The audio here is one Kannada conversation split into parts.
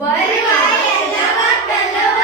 ಬರುವ ಎಲ್ಲವ ಕಲ್ಲವ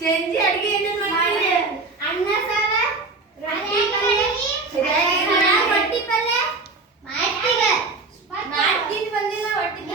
ಚೆಂಜಿ ಅಡಿಗೆ ಏನೇನ್ ಮಾಡ್ತೀರಿ? ಅನ್ನ ಸಾರ ರೊಟ್ಟಿ ಪಲ್ಯ ರೊಟ್ಟಿ ಪಲ್ಯ ಮಾಡ್ತೀಗ ಮಾಡ್ತೀನಿ ಬಂದಿಲ್ಲ ಒಟ್ಟಿಗೆ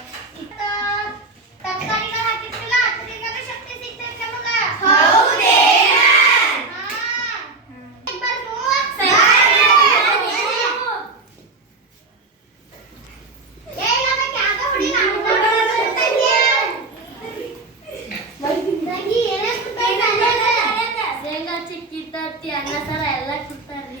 ಅನ್ನ ಸಾರ ಎಲ್ಲ ಕೊಡ್ತಾರ್ರಿ.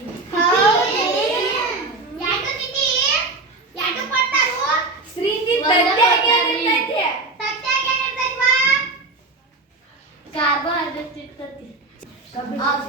ಕಾರ್ಬೋಹೈಡ್ರೇಟ್ ಇರ್ತೈತಿ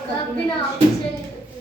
ಕಬ್ಬಿನ ಅಂಶ ಇರ್ತೈತಿ.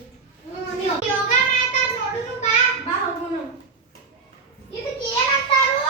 ಯೋಗ ಮಾಡ್ತಾರ ನೋಡುನು ಬಾ ಬಾ ಹೋಗೋಣ. ಇದಕ್ಕೆ ಏನಂತಾರು?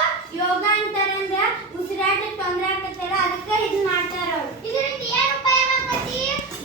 ಯೋಗ ಅಂತಾರಂದ್ರ ಉಸಿರಾಟಕ್ಕೆ ತೊಂದರೆ ಆಗತ್ತಲ್ಲ ಅದಕ್ಕೆ ಇದನ್ನ ಮಾಡ್ತಾರ. ಇದರಿಂದ ಏನು ಉಪಯೋಗ ಆಗತ್ತಿ?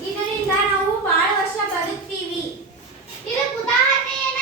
ಇದರಿಂದ ನಾವು ಬಹಳ ವರ್ಷ ಬದುಕ್ತೀವಿ. ಇದಕ್ಕೆ ಉದಾಹರಣೆ ಏನ?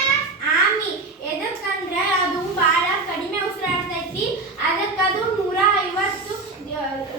ಆಮಿ ಎದಕ್ಕಂದ್ರ ಅದು ಬಹಳ ಕಡಿಮೆ ಉಸಿರಾಡ್ತೈತಿ ಅದಕ್ಕೆ ಅದು 150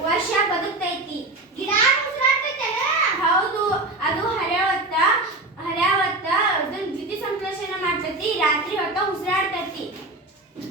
ವರ್ಷ ಬದುಕ್ತೈತಿ. ಗಿಡ ಉಸಿರಾಡ್ತೈತಲ್ಲ? ಹೌದು, ಅದು ಹರ್ಯಾವತ್ತ ಅದನ್ನ ದ್ಯುತಿ ಸಂಶ್ಲೇಷಣೆ ಮಾಡ್ತೈತಿ, ರಾತ್ರಿ ಹೊತ್ತ ಉಸಿರಾಡ್ತೈತಿ.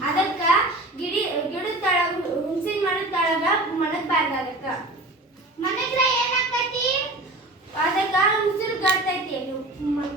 ಅದಕ್ಕ ಗಿಡದ ತಳಗ ಹುಣಸಿನ ಮರದ ತಳಗ ಮಣಗಬಾರ್ದು. ಅದಕ್ಕ ಮಣಗ್ರ ಏನಾಗ್ತೈತಿ? ಅದಕ್ಕ ಉಸಿರು ಗಡ್ತೈತಿ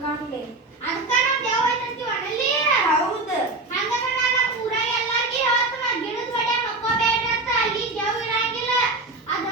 ಕಾಣ್ಲೆ. ಅದಕ್ಕ ನಾವು ದೇವ ಐತಂತಿ ಒಣಲಿ. ಹೌದು, ಹಂಗಂದ್ರ ನಾನು ಊರಾಗ ಎಲ್ಲಾರ್ಗಿ ಹೇಳ್ತನ ಗಿಡದ ಬಡ್ಯ ಮಕ್ಕೋಬೇಡ್ರಿ ಅಂತ. ಅಲ್ಲಿ ದೇವ ಇರಂಗಿಲ್ಲ, ಅದ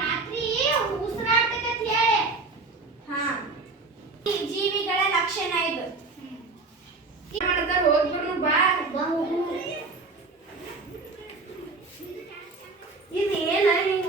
ರಾತ್ರಿ ಉಸಿರಾಡ್ತೈತಿ ಅಂತ ಹೇಳಿ. ಹಾ, ಜೀವಿಗಳ ಲಕ್ಷಣ ಇದು. ಮಾಡ್ತಾರ ಹೋಗ್ಬರ್ನು ಬಾ. ಇದು ಏನ ಹಿಂಗ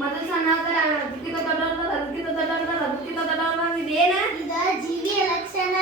ಮೊದಲು ಸಣ್ಣ ಅದಕ್ಕಿಂತ ದೊಡ್ಡವ್ರ ಅದಕ್ಕಿಂತ ದೊಡ್ಡವ್ರ ಅದಕ್ಕಿಂತ ದೊಡ್ಡವ್ರ ಇದೇನ? ಇದ ಜೀವಿಯ ಲಕ್ಷಣ.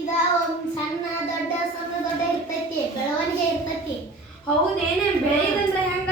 ಇದ ಸಣ್ಣ ದೊಡ್ಡ ಇರ್ತೈತಿ, ಬೆಳವಣಿಗೆ ಇರ್ತೈತಿ. ಹೌದೇನ? ಬೆಳೆದಂದ್ರ ಹೆಂಗ?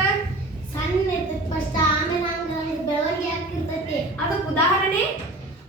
ಸಣ್ಣ ಇರ್ತೈತಿ ಫಸ್ಟ್, ಆಮೇಲೆ ಹಂಗ ಬೆಳವಣಿಗೆ ಆಗ್ತಿರ್ತೈತಿ. ಅದಕ್ಕೆ ಉದಾಹರಣೆ?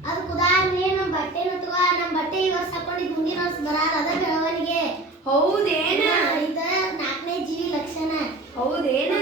ಅದಕ್ಕೆ ಉದಾಹರಣೆ ನಮ್ಮ ಬಟ್ಟೆನ ತಗೋ. ನಮ್ಮ ಬಟ್ಟೆ ಈ ವರ್ಷ ಹಾಕೊಂಡಿದ್ ಮುಂದಿನ ವರ್ಷ ಬರಲ್ಲ, ಅದ ಬೆಳವಣಿಗೆ. ಹೌದೇನ? ಇದ 4ನೇ ಜೀವಿ ಲಕ್ಷಣ. ಹೌದೇನ?